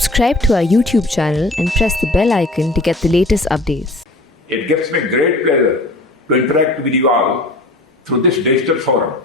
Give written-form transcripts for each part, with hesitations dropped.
Subscribe to our YouTube channel and press the bell icon to get the latest updates. It gives me great pleasure to interact with you all through this digital forum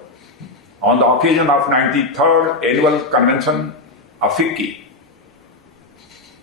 on the occasion of 93rd Annual Convention of FICCI.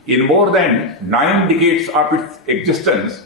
In more than 9 decades of its existence,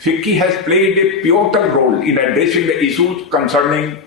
FICCI has played a pivotal role in addressing the issues concerning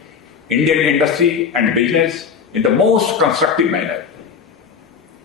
Indian industry and business in the most constructive manner.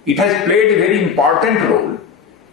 It has played a very important role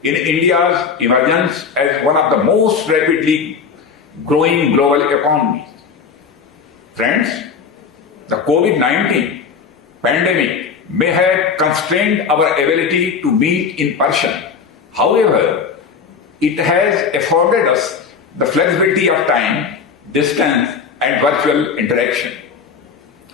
in India's emergence as one of the most rapidly growing global economies. Friends, the COVID-19 pandemic may have constrained our ability to meet in person. However, it has afforded us the flexibility of time, distance, and virtual interaction.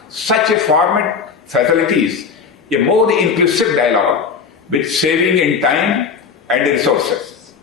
Such a format facilitates a more inclusive dialogue with saving in time and resources.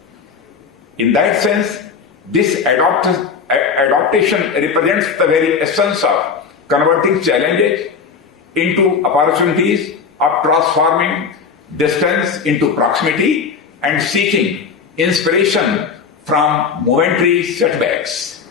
In that sense, this adaptation represents the very essence of converting challenges into opportunities, of transforming distance into proximity, and seeking inspiration from momentary setbacks.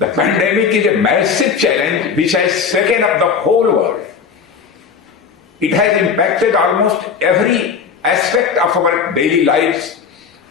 The pandemic is a massive challenge which has shaken up the whole world. It has impacted almost every aspect of our daily lives,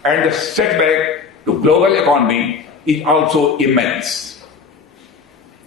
and the setback to global economy is also immense.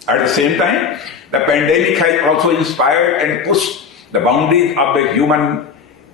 At the same time, the pandemic has also inspired and pushed the boundaries of the human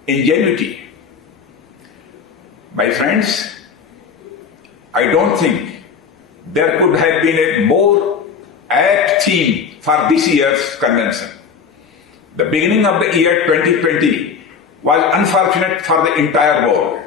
ingenuity. My friends, I don't think there could have been a more apt theme for this year's convention. The beginning of the year 2020 was unfortunate for the entire world.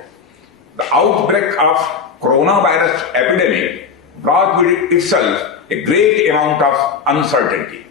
The outbreak of coronavirus epidemic brought with itself a great amount of uncertainty.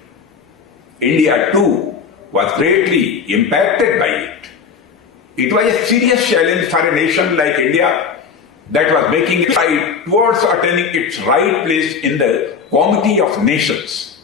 India too was greatly impacted by it. It was a serious challenge for a nation like India that was making a stride towards attaining its right place in the comity of nations.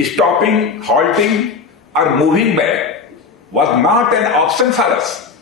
Stopping, halting, or moving back was not an option for us,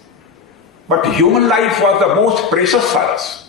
but human life was the most precious for us.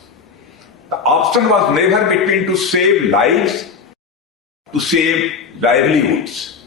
The option was never between to save lives, to save livelihoods.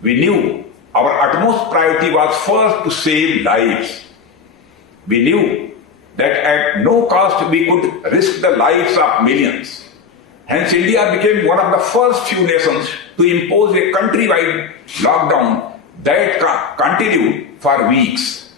We knew our utmost priority was first to save lives. We knew that at no cost we could risk the lives of millions. Hence, India became one of the first few nations to impose a countrywide lockdown that continued for weeks.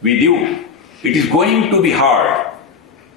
We knew it is going to be hard,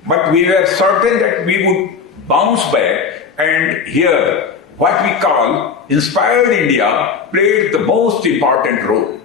but we were certain that we would bounce back, and here what we call Inspired India played the most important role.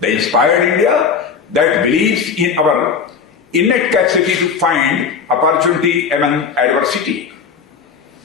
The Inspired India that believes in our innate capacity to find opportunity among adversity.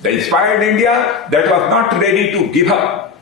The Inspired India that was not ready to give up.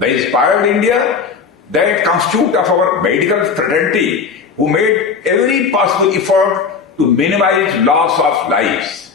The Inspired India that constitutes of our medical fraternity who made every possible effort to minimize loss of lives.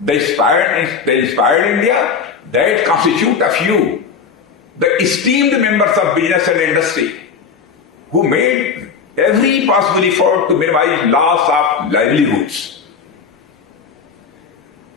The Inspired India that constitutes of you, the esteemed members of business and industry who made every possible effort to minimize loss of livelihoods.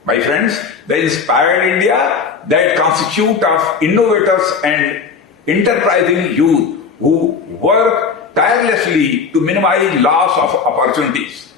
My friends, the Inspired India that constitutes of innovators and enterprising youth who work tirelessly to minimize loss of opportunities.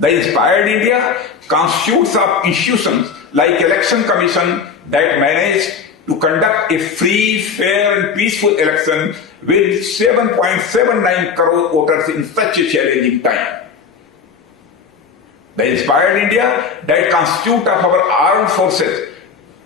The Inspired India constitutes of institutions like Election Commission that manage to conduct a free, fair and peaceful election with 7.79 crore voters in such a challenging time. The Inspired India that constitutes of our armed forces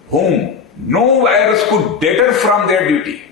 whom no virus could deter from their duty.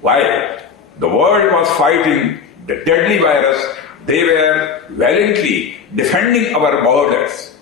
While the world was fighting the deadly virus, they were valiantly defending our borders.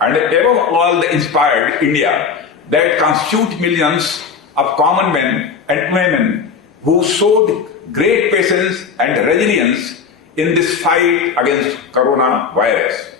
And above all, the Inspired India that constitutes millions of common men and women who showed great patience and resilience in this fight against coronavirus.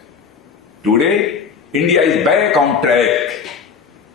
Today, India is back on track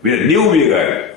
with a new vigor.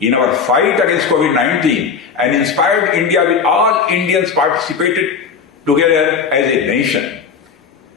in our fight against COVID-19 and inspired India with all Indians participated together as a nation.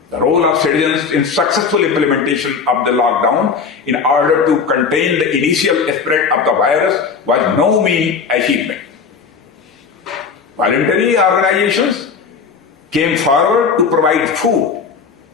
The role of citizens in successful implementation of the lockdown in order to contain the initial spread of the virus was no mean achievement. Voluntary organizations came forward to provide food,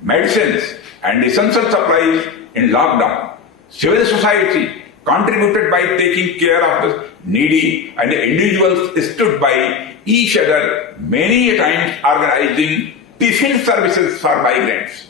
medicines, and essential supplies in lockdown. Civil society contributed by taking care of the needy, and individuals stood by each other many times organizing tiffin services for migrants.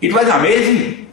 It was amazing.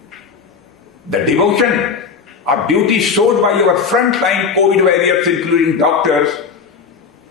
The devotion of duty showed by our frontline COVID warriors, including doctors,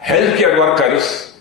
healthcare workers,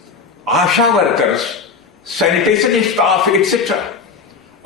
ASHA workers, sanitation staff, etc.,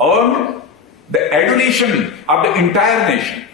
earned the adulation of the entire nation.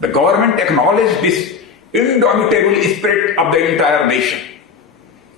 The government acknowledged this indomitable spirit of the entire nation.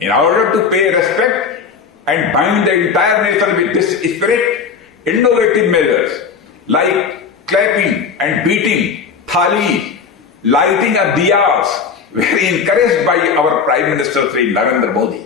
In order to pay respect and bind the entire nation with this spirit, innovative measures like clapping and beating thalis, lighting of diyas were encouraged by our Prime Minister Sri Narendra Modi.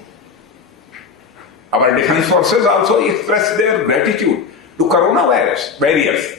Our defense forces also expressed their gratitude to coronavirus warriors,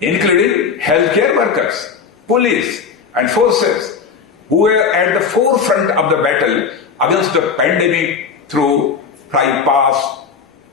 including healthcare workers, police, and forces who were at the forefront of the battle against the pandemic through fly-past,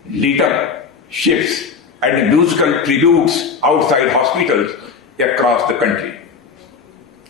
lit-up ships, and musical tributes outside hospitals across the country.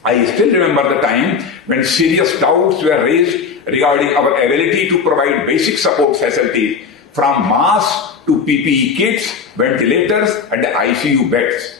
I still remember the time when serious doubts were raised regarding our ability to provide basic support facilities from masks to PPE kits, ventilators, and ICU beds.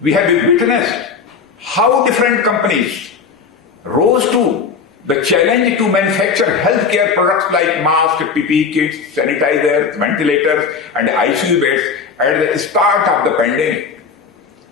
We have witnessed how different companies rose to the challenge to manufacture healthcare products like masks, PPE kits, sanitizers, ventilators, and ICU beds at the start of the pandemic.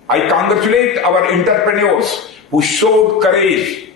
I congratulate our entrepreneurs who showed courage.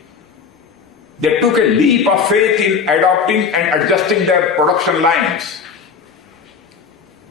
They took a leap of faith in adopting and adjusting their production lines.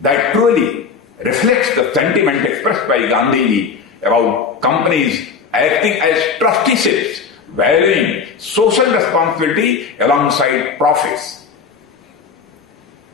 That truly reflects the sentiment expressed by Gandhiji about companies acting as trusteeships, valuing social responsibility alongside profits.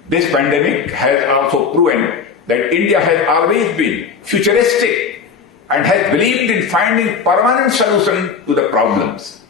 This pandemic has also proven that India has always been futuristic and has believed in finding permanent solutions to the problems.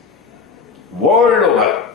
World over,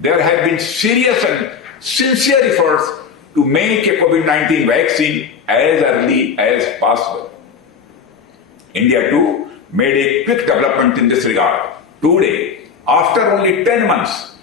there have been serious and sincere efforts to make a COVID-19 vaccine as early as possible. India too made a quick development in this regard. Today, after only 10 months,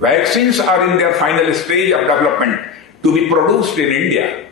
vaccines are in their final stage of development to be produced in India.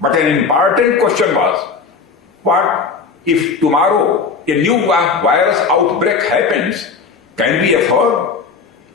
But an important question was, what if tomorrow a new virus outbreak happens? Can we afford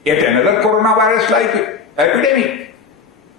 yet another coronavirus-like epidemic?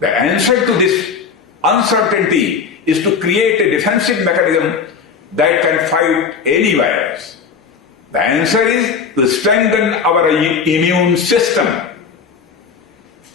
The answer to this uncertainty is to create a defensive mechanism that can fight any virus. The answer is to strengthen our immune system.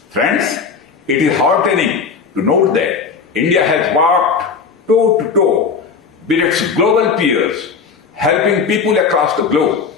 Friends, it is heartening to note that India has walked toe to toe with its global peers, helping people across the globe.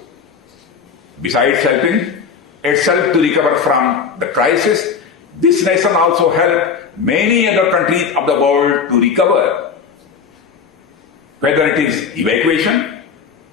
Besides helping itself to recover from the crisis, this nation also helped many other countries of the world to recover. Whether it is evacuation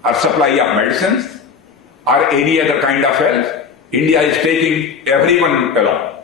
or supply of medicines or any other kind of help, India is taking everyone along.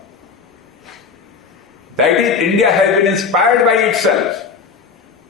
That is, India has been inspired by itself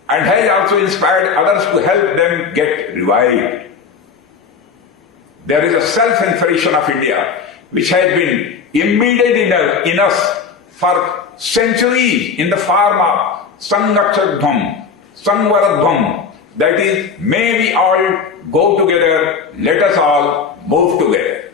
and has also inspired others to help them get revived. There is a self-inspiration of India which has been embedded in us for centuries in the form of Sangakshadhvam, Sangvaradhvam, that is, may we all go together, let us all move together.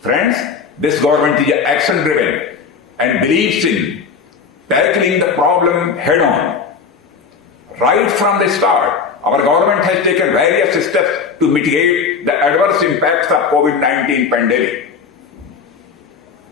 Friends, this government is action-driven and believes in tackling the problem head-on. Right from the start, our government has taken various steps to mitigate the adverse impacts of COVID-19 pandemic.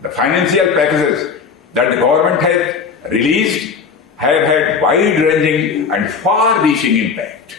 The financial packages that the government has released have had wide-ranging and far-reaching impact.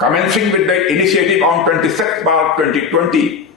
Commencing with the initiative on 26 March 2020,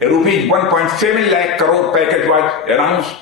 a rupees 1.7 lakh crore package was announced,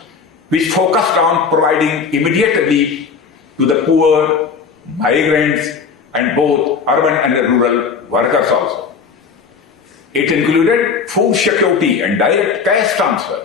which focused on providing immediate relief to the poor, migrants, and both urban and rural workers also. It included food security and direct cash transfer.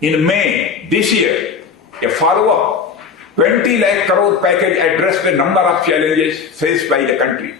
In May this year, a follow-up 20 lakh crore package addressed a number of challenges faced by the country.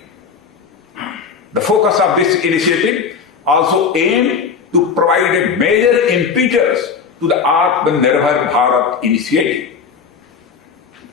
The focus of this initiative also aimed to provide a major impetus to the Atmanirbhar Bharat initiative.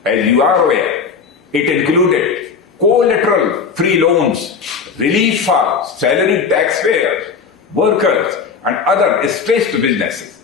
As you are aware, it included collateral free loans, relief for salaried taxpayers, workers, and other stressed businesses.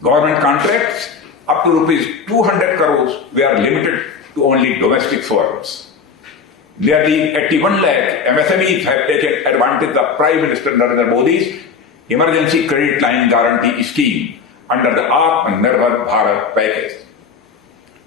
Government contracts up to rupees 200 crores were limited to only domestic firms. Nearly 81 lakh MSMEs have taken advantage of Prime Minister Narendra Modi's Emergency Credit Line Guarantee Scheme under the Atmanirbhar Bharat package.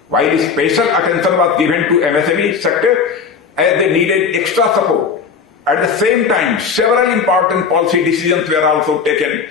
While special attention was given to MSME sector as they needed extra support, at the same time several important policy decisions were also taken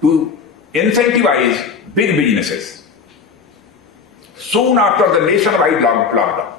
to incentivize big businesses. Soon after the nationwide lockdown,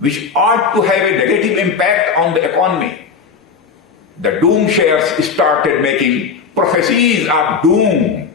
which ought to have a negative impact on the economy, the doom shares started making prophecies of doom.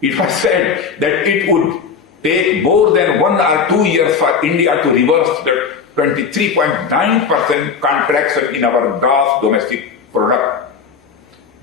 It was said that it would take more than 1 or 2 years for India to reverse the 23.9% contraction in our gross domestic product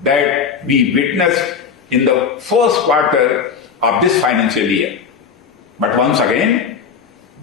that we witnessed in the first quarter of this financial year. But once again,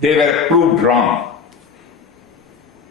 they were proved wrong.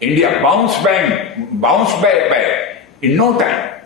India bounced back in no time.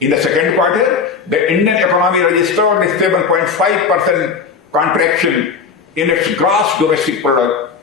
In the second quarter, the Indian economy registered a 7.5% contraction in its gross domestic product,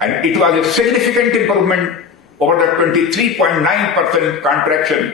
and it was a significant improvement over the 23.9% contraction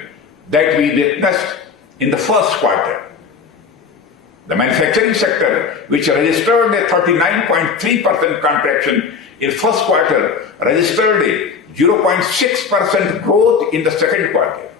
that we witnessed in the first quarter. The manufacturing sector, which registered a 39.3% contraction in first quarter, registered a 0.6% growth in the second quarter.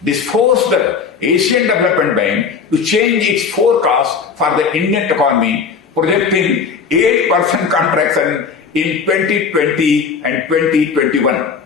This forced the Asian Development Bank to change its forecast for the Indian economy, projecting 8% contraction in 2020 and 2021,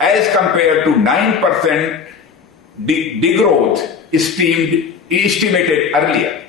as compared to 9% degrowth estimated earlier.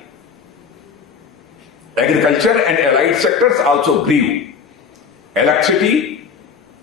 Agriculture and allied sectors also grew. Electricity,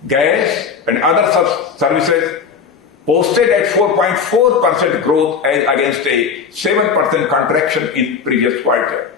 gas, and other services posted at 4.4% growth as against a 7% contraction in previous quarter.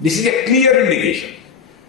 This is a clear indication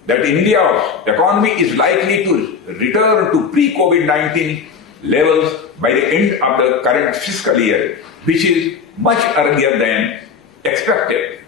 that India's economy is likely to return to pre-COVID-19 levels by the end of the current fiscal year, which is much earlier than expected.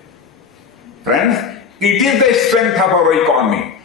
Friends, it is the strength of our economy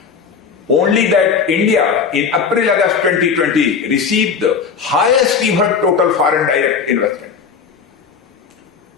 only that India in April-August 2020 received the highest ever total foreign direct investment.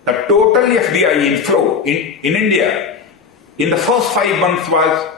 The total FDI inflow in India in the first 5 months was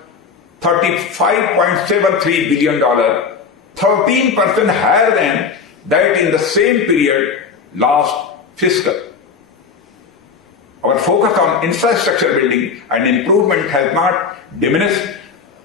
$35.73 billion, 13% higher than that in the same period last fiscal. Our focus on infrastructure building and improvement has not diminished,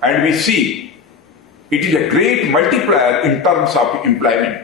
and we see it is a great multiplier in terms of employment.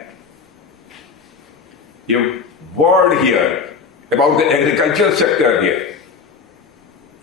A word here about the agricultural sector here.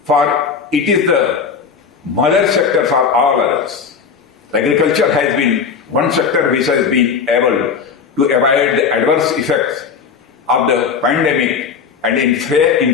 For it is the mother sector for all others. Agriculture has been one sector which has been able to avoid the adverse effects of the pandemic and in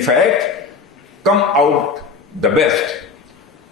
fact come out the best.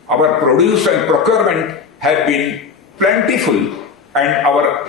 Our produce and procurement have been plentiful and our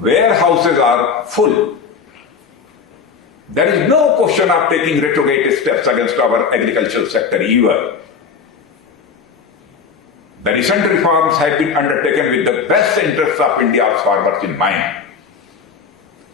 warehouses are full. There is no question of taking retrograde steps against our agricultural sector either. The recent reforms have been undertaken with the best interests of India's farmers in mind.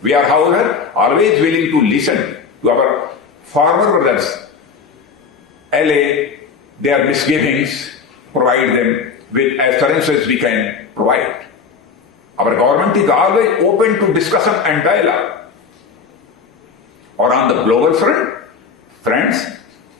We are, however, always willing to listen to our farmer brothers, allay their misgivings, provide them with assurances we can provide. Our government is always open to discussion and dialogue. Or on the global front, friends,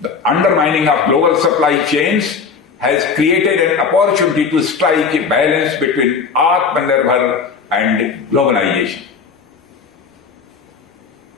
the undermining of global supply chains has created an opportunity to strike a balance between Atmanirbhar and globalization.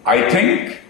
I think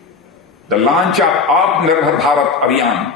the launch of Atmanirbhar Bharat Abhiyan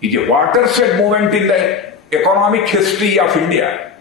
is a watershed movement in the economic history of India.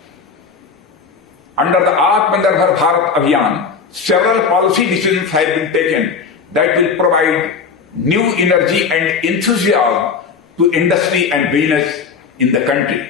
Under the Atmanirbhar Bharat Abhiyan, several policy decisions have been taken that will provide new energy and enthusiasm to industry and business in the country.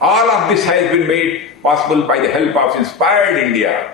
All of this has been made possible by the help of Inspired India,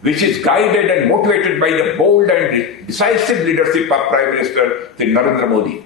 which is guided and motivated by the bold and decisive leadership of Prime Minister Shri Narendra Modi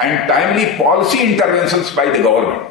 and timely policy interventions by the government.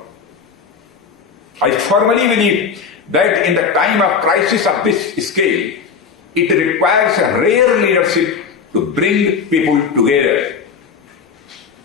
I firmly believe that in the time of crisis of this scale, it requires a rare leadership to bring people together.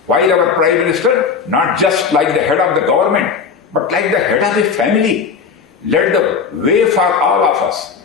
While our Prime Minister, not just like the head of the government, but like the head of a family, led the way for all of us.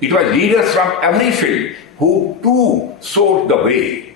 It was leaders from every field who too showed the way.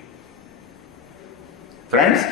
Friends,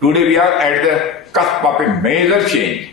today we are at the cusp of a major change.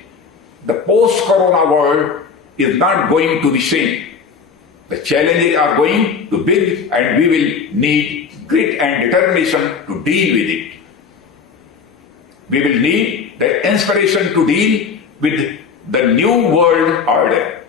The post-corona world is not going to be same. The challenges are going to be big and we will need grit and determination to deal with it. We will need the inspiration to deal with the new world order.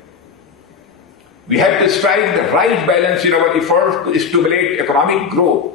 We have to strike the right balance in our efforts to stimulate economic growth,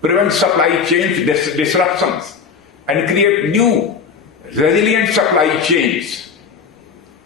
prevent supply chain disruptions, and create new resilient supply chains.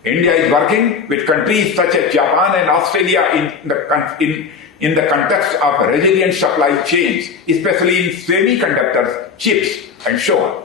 India is working with countries such as Japan and Australia in the context of resilient supply chains, especially in semiconductors, chips, and so on.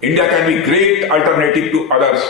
India can be a great alternative to others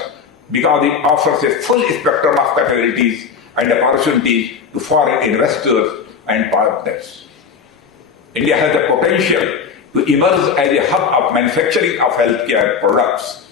because it offers a full spectrum of capabilities and opportunities to foreign investors and partners. India has the potential to emerge as a hub of manufacturing of healthcare products.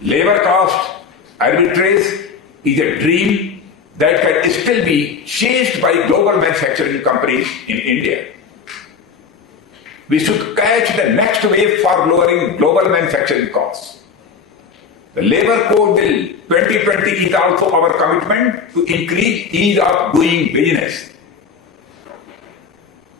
Labor cost arbitrage is a dream that can still be chased by global manufacturing companies in India. We should catch the next wave for lowering global manufacturing costs. The Labour Code Bill 2020 is also our commitment to increase ease of doing business.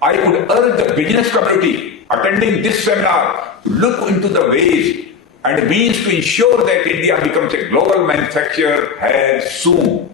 I would urge the business community attending this seminar to look into the ways and means to ensure that India becomes a global manufacturer as soon.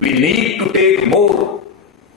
We need to take more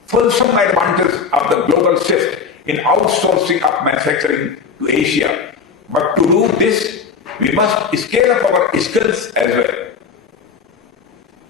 fulsome advantage of the global shift in outsourcing of manufacturing to Asia. But to do this, we must scale up our skills as well.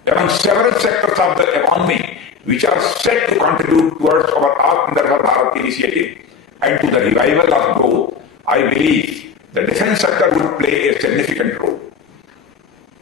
Among several sectors of the economy which are set to contribute towards our Atmanirbhar Bharat initiative and to the revival of growth, I believe the defense sector would play a significant role.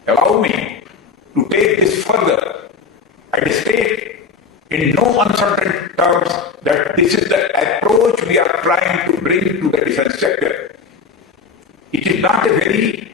Allow me to take this further and state in no uncertain terms that this is the approach we are trying to bring to the defense sector. It is not a very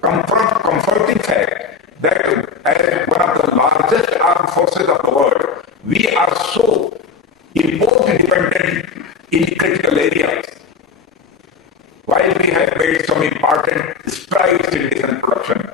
comforting fact that as one of the largest armed forces of the world, we are so import dependent in critical areas. While we have made some important strides in defense production,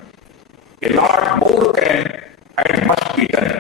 a lot more can and must be done.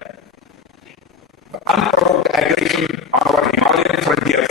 The unprovoked aggression on our Himalayan frontiers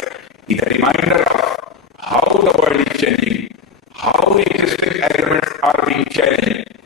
is a reminder of how the world is changing, how existing agreements are being challenged,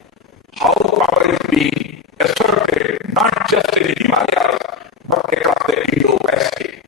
how power is being asserted not just in the Himalayas but across the Indo-Pacific,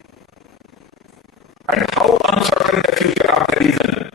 and how uncertain the future of the region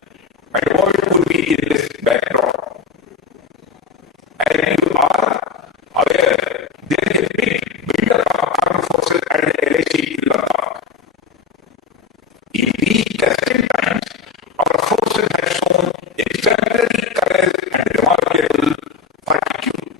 and the world could be in this backdrop. As you are aware, there is a big buildup of armed forces at the LAC in Ladakh. In these testing times, our forces have shown exemplary courage and remarkable fortitude.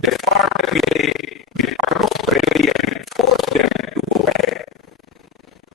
They fought the PLA with utmost bravery and forced them to go back.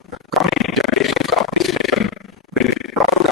The coming generations of this nation will be proud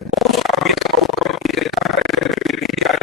Most obvious outcome is a country with India